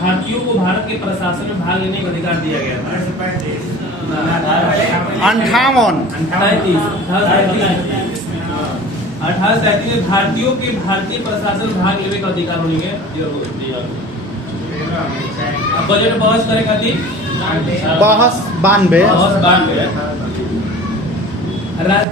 भारतीयों को भारत के प्रशासन में भाग लेने का अधिकार दिया गया था? 1833 में भारतीयों के भारतीय प्रशासन में भाग लेने का अधिकार होने के बजट बहस करे खातिर बहस 92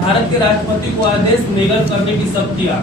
भारत के राष्ट्रपति को आदेश निर्गत करने की शक्तियाँ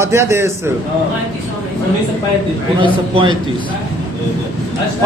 अध्यादेश 1935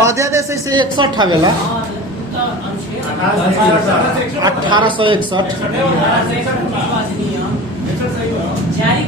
अध्यादेश से 61 आवेला 1861 जारी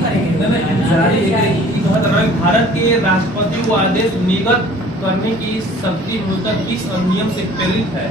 भारत के राष्ट्रपति को आदेश निर्गत करने की शक्ति मूलतः किस नियम से प्रेरित है?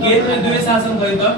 केंद्र में द्वैत शासन करेगा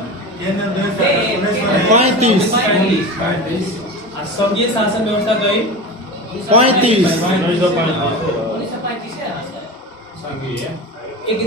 35 संघीय शासन व्यवस्था गई 35 एक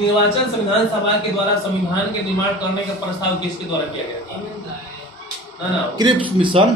निर्वाचन संविधान सभा के द्वारा संविधान के निर्माण करने का प्रस्ताव किसके द्वारा किया गया था? क्रिप्स मिशन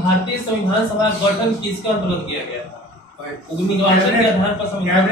भारतीय संविधान सभा गठन किसके अंतर्गत किया गया था? निर्वाचन के आधार पर संविधान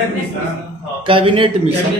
कैबिनेट मिशन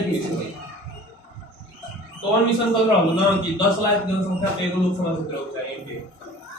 कौन मिशन कर रहा ना कि 10 लाख जनसंख्या पे एगो लोकसभा क्षेत्र हो चाहिए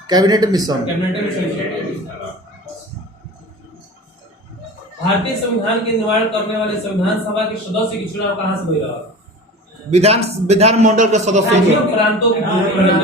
कैबिनेट मिशन भारतीय संविधान के निर्माण करने वाले संविधान सभा के सदस्य के चुनाव कहाँ से हुआ? विधानमंडल के सदस्यों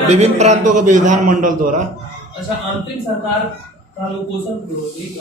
विभिन्न प्रांतों के विधानमंडल द्वारा। अच्छा, अंतिम सरकार का लोकपोषण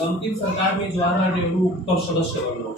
अंतिम सरकार में जवाहरलाल नेहरू कब सदस्य बनो?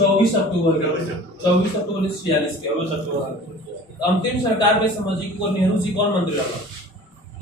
24 अक्टूबर 1946 के अंतिम सरकार में समझी को नेहरू जी कौन मंत्री रहा?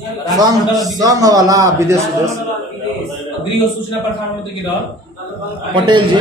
संघ वाला विदेश गृह और सूचना प्रसारण मंत्री की रहा पटेल जी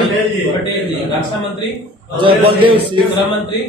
रक्षा मंत्री जय बलदेव सिंह गृह मंत्री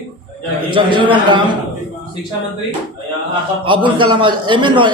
जगजीवन राम शिक्षा मंत्री अबुल कलाम एम एन रॉय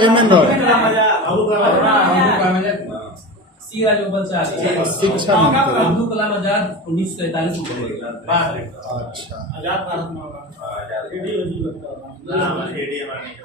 सी राजगोपालाचारी शिक्षा मंत्री अब्दुल कलाम आजाद 1943 में।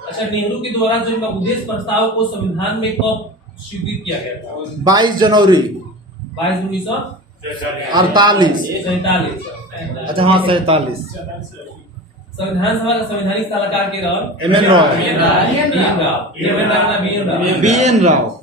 अच्छा, नेहरू के द्वारा जो इनका उद्देश्य प्रस्ताव को संविधान में कब स्वीकृत किया गया था? 22 जनवरी 1947। अच्छा हाँ 47। संविधान सभा का संवैधानिक सलाहकार के M N Roy B N Rau.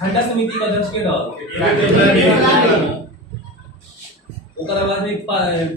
झंडा समिति का अध्यक्ष के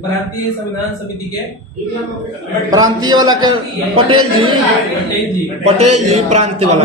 प्रांतीय संविधान समिति के प्रांतीय वाला के पटेल जी प्रांतीय वाला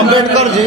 अम्बेडकर जी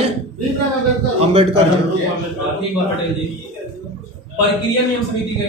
पटेल जी। प्रक्रिया नियम समिति के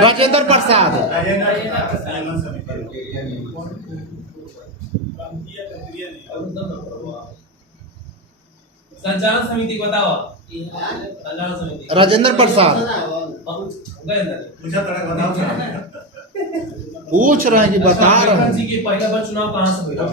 राजेंद्र प्रसाद। संचालन समिति बताओ। संचालन समिति राजेंद्र प्रसाद। पूछ रहे हैं कि बता रहे हैं। जी के पहला बार चुनाव कहाँ से हुआ?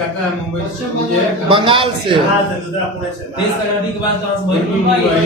बंगाल से। देश आजादी के बाद कहाँ से हुआ?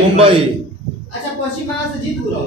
मुंबई। अच्छा, पश्चिम बंगाल से जीत हुआ।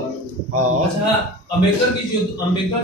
अच्छा, अम्बेडकर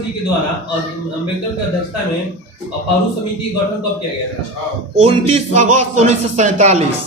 जी के द्वारा और अम्बेडकर की अध्यक्षता में पारू समिति गठन कब किया गया था? 29 अगस्त 1947।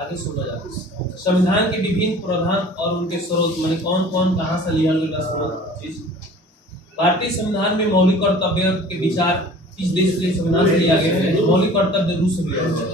आगे सुना जाता है। संविधान के विभिन्न प्रावधान और उनके स्रोत माने कौन कौन कहाँ से लिया गया स्रोत चीज? भारतीय संविधान में मौलिक कर्तव्य के विचार किस देश से संविधान से लिया गया है? मौलिक कर्तव्य रूस से लिया गया है।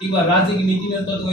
ठीक है, राज्य की नीति में तत्व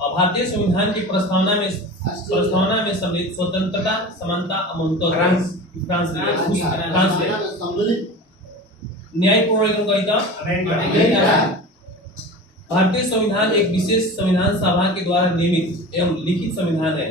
और भारतीय संविधान की प्रस्तावना में सम्मिलित स्वतंत्रता, समानता, अमनता फ्रांस न्यायपूर्ण भारतीय संविधान एक विशेष संविधान सभा के द्वारा निर्मित एवं लिखित संविधान है।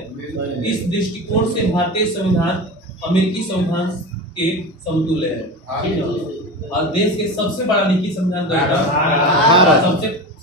इस दृष्टिकोण से भारतीय संविधान अमेरिकी संविधान के समतुल्य है। और देश के सबसे बड़ा लिखित संविधान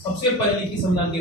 सबसे पहले लिखित संविधान के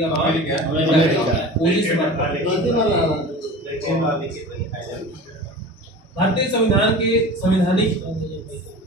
भारतीय संविधान के संवैधानिक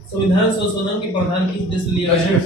संविधान संशोधन के प्रावधान किस देश से लिए गए हैं?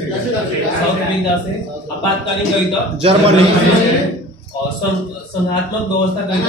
साउथ अफ्रीका से। आपातकालीन गई तो जर्मनी। और संघात्मक व्यवस्था गई तो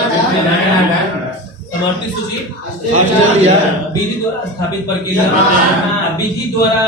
समर्थित सूची ऑस्ट्रेलिया। विधि द्वारा स्थापित प्रक्रिया विधि द्वारा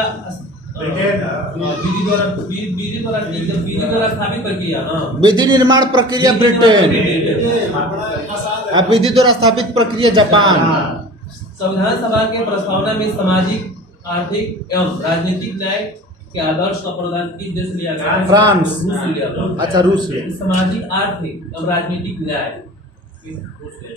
स्थापित प्रक्रिया विधि निर्माण प्रक्रिया ब्रिटेन। अब विधि द्वारा स्थापित प्रक्रिया जापान। संविधान सभा के प्रस्तावना में सामाजिक आर्थिक एवं राजनीतिक न्याय के आदर्श का प्रावधान किस देश से लिया गया? फ्रांस। रूस से लिया गया। अच्छा, रूस से। सामाजिक आर्थिक एवं राजनीतिक न्याय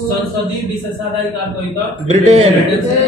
संसदीय विशेषाधिकार कही तो ब्रिटेन। से।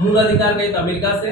मूल अधिकार कही तो अमेरिका से।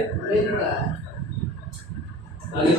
आगे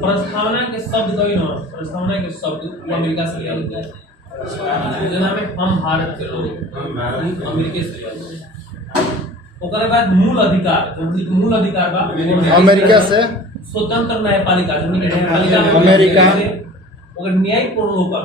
प्रस्तावना के शब्द कही ना, प्रस्तावना के शब्द वो अमेरिका से लिया गया है। जना में हम भारत के लोग अमेरिका से लिया गया। ओकरा बाद मूल अधिकार बा अमेरिका से। स्वतंत्र न्यायपालिका अमेरिका। ओकर न्यायिक अवलोकन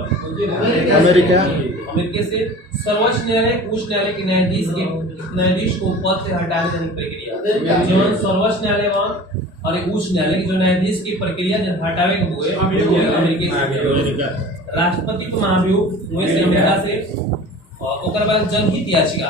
अमेरिका से। सर्वोच्च न्यायालय उच्च न्यायालय के न्यायाधीश को पद से हटाने की प्रक्रिया जो सर्वोच्च न्यायालय और उच्च न्यायालय के जो न्यायाधीश की प्रक्रिया जो हटावे के हुए अमेरिका से। राष्ट्रपति को महाभियोग हुए से अमेरिका से। और ओकर बाद जनहित याचिका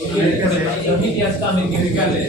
अमेरिका ले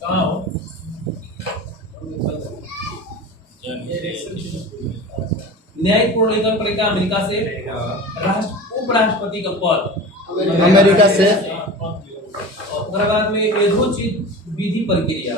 कहाँ हो? न्यायिक पुनर्लेखन प्रक्रिया अमेरिका से। उपराष्ट्रपति का पद अमेरिका से। ओकरा बाद में यथोचित विधि प्रक्रिया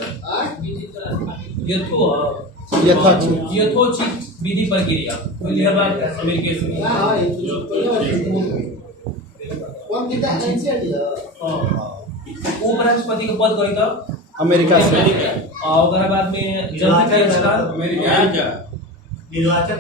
यथोचित विधि प्रक्रिया अमेरिका से। उपराष्ट्रपति का पद कही तो अमेरिका से। और ओकरा बाद में जनहित याचिका निर्वाचन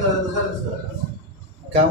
क्या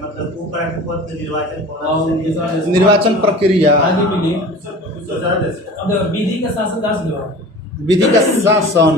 मतलब उपराष्ट्रपति निर्वाचन प्रक्रिया। आगे मिली। अब विधि का शासन कहाँ से हुआ? विधि का शासन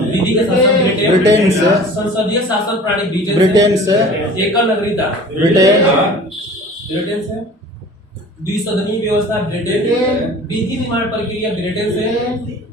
ब्रिटेन से। संसदीय शासन प्रणाली ब्रिटेन से। एकल नागरिकता ब्रिटेन से। द्विसदनीय व्यवस्था ब्रिटेन। विधि निर्माण प्रक्रिया ब्रिटेन से।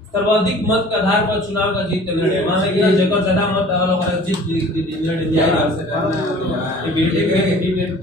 सर्वाधिक मत के आधार पर चुनाव का जीत निर्णय माने कि जगह ज्यादा मत वाला जीत निर्णय दिया जा सकता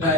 है।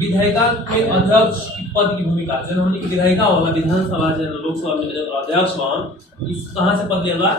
विधायिका के अध्यक्ष की पद की भूमिका जन हमनी के विधायिका होला विधानसभा जन लोकसभा में जब अध्यक्ष वन इस कहां से पद लेला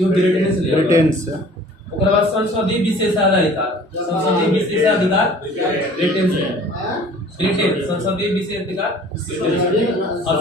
यो ब्रिटेन से। ओकर बाद संसदीय विशेषाधिकार ब्रिटेन से। संसदीय विशेषाधिकार और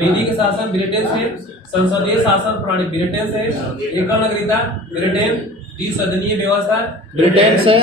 विधि के शासन ब्रिटेन से। संसदीय शासन प्रणाली ब्रिटेन से। एकल नागरिकता ब्रिटेन। द्विसदनीय व्यवस्था ब्रिटेन से।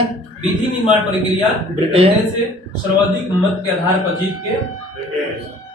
विधि निर्माण प्रक्रिया ब्रिटेन से। सर्वाधिक मत के आधार पर जीत के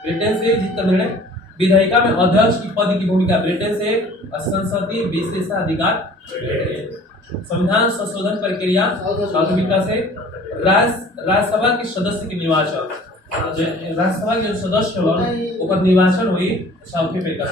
ब्रिटेन से जीत का निर्णय। विधायिका में अध्यक्ष की पद की भूमिका ब्रिटेन से। संसदीय विशेषाधिकार संविधान संशोधन प्रक्रिया साउथ अफ्रीका से। राज्यसभा के सदस्य के निर्वाचन राज्यसभा के जो सदस्य हो ओकर निर्वाचन हुई साउथ अफ्रीका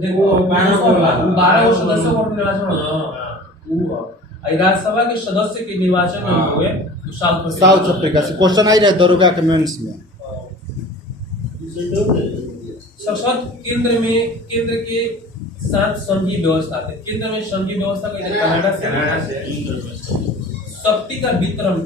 देखो 12 सदस्य को निर्वाचन हो राज्यसभा के सदस्य के निर्वाचन हुए साउथ अफ्रीका से। क्वेश्चन आई रहे दरोगा के मेंस में। संसद केंद्र के साथ संघीय व्यवस्था थे। केंद्र में संघीय व्यवस्था कनाडा से। शक्ति का वितरण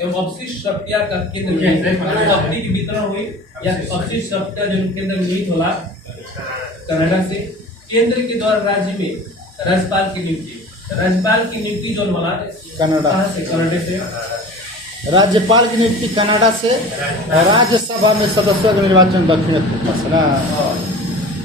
एवं अपशिष्ट शक्तियां का केंद्र में शक्ति की वितरण हुई या अपशिष्ट शक्तियां जो केंद्र में नियुक्त होला कनाडा से। केंद्र के द्वारा राज्य में राज्यपाल की नियुक्ति जो होला कनाडा से। राज्यपाल की नियुक्ति कनाडा से। राज्यसभा में सदस्यों का निर्वाचन दक्षिण अफ्रीका से ना।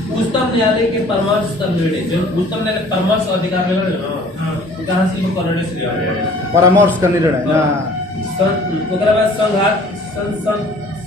उच्चतम न्यायालय के परामर्श का निर्णय जो उच्चतम न्यायालय परामर्श अधिकार ले रहे ना कहां से कनाडा से लिया परामर्श का निर्णय ना। ओकरा बाद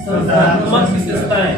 संघात्मक विशेषताएं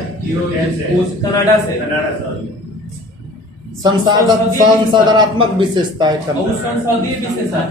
उस कनाडा से। संसाधनात्मक विशेषताएं संसदीय विशेषताएं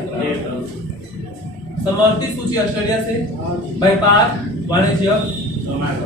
समर्थित सूची ऑस्ट्रेलिया से। व्यापार वाणिज्य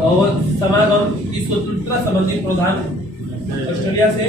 और समागम की स्वतंत्रता संबंधी प्रावधान ऑस्ट्रेलिया से।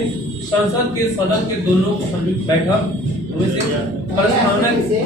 संसद के सदन के दोनों संयुक्त बैठक वैसे प्रस्तावना से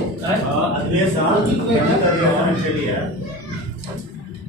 ऑस्ट्रेलिया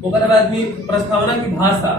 ओकर बाद में प्रस्तावना की भाषा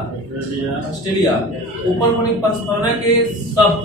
ऑस्ट्रेलिया, ऊपर पड़ी प्रस्तावना के शब्द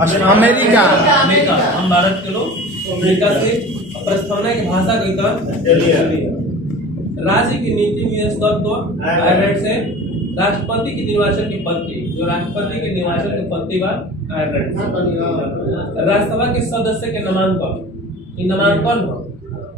अच्छा, अमेरिका। अमेरिका, हम भारत के लोग अमेरिका से। प्रस्तावना की भाषा कहता राज्य की नीति नियंत्रण आयरलैंड से। राष्ट्रपति के निर्वाचन की पद्धति, जो राष्ट्रपति के निर्वाचन की पद्धति बात आयरलैंड से। राज्यसभा के सदस्य के नामांकन, ये नामांकन हो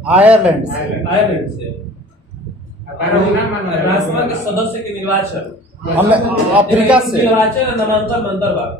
आयरलैंड से। आयरलैंड से। राज्यसभा के सदस्य के निर्वाचन अफ्रीका से। निर्वाचन और नामांकन अंतर बात।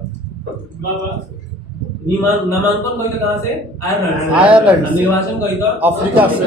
नामांकन कहीं कहाँ से? आयरलैंड से। निर्वाचन कहीं का अफ्रीका से।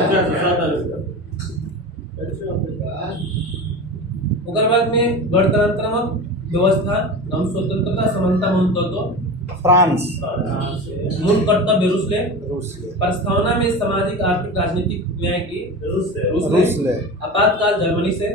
ओकर बाद में गणतंत्रात्मक व्यवस्था हम स्वतंत्रता समानता महत्व फ्रांस। मूल कर्तव्य रूस ले। रूस ले। प्रस्तावना में सामाजिक आर्थिक राजनीतिक न्याय की रूस ले। ले। आपातकाल जर्मनी से।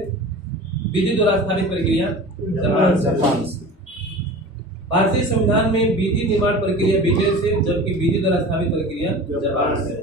विधि द्वारा स्थापित प्रक्रिया जापान से। भारतीय संविधान में विधि निर्माण प्रक्रिया ब्रिटेन से, जबकि विधि द्वारा स्थापित प्रक्रिया जापान से।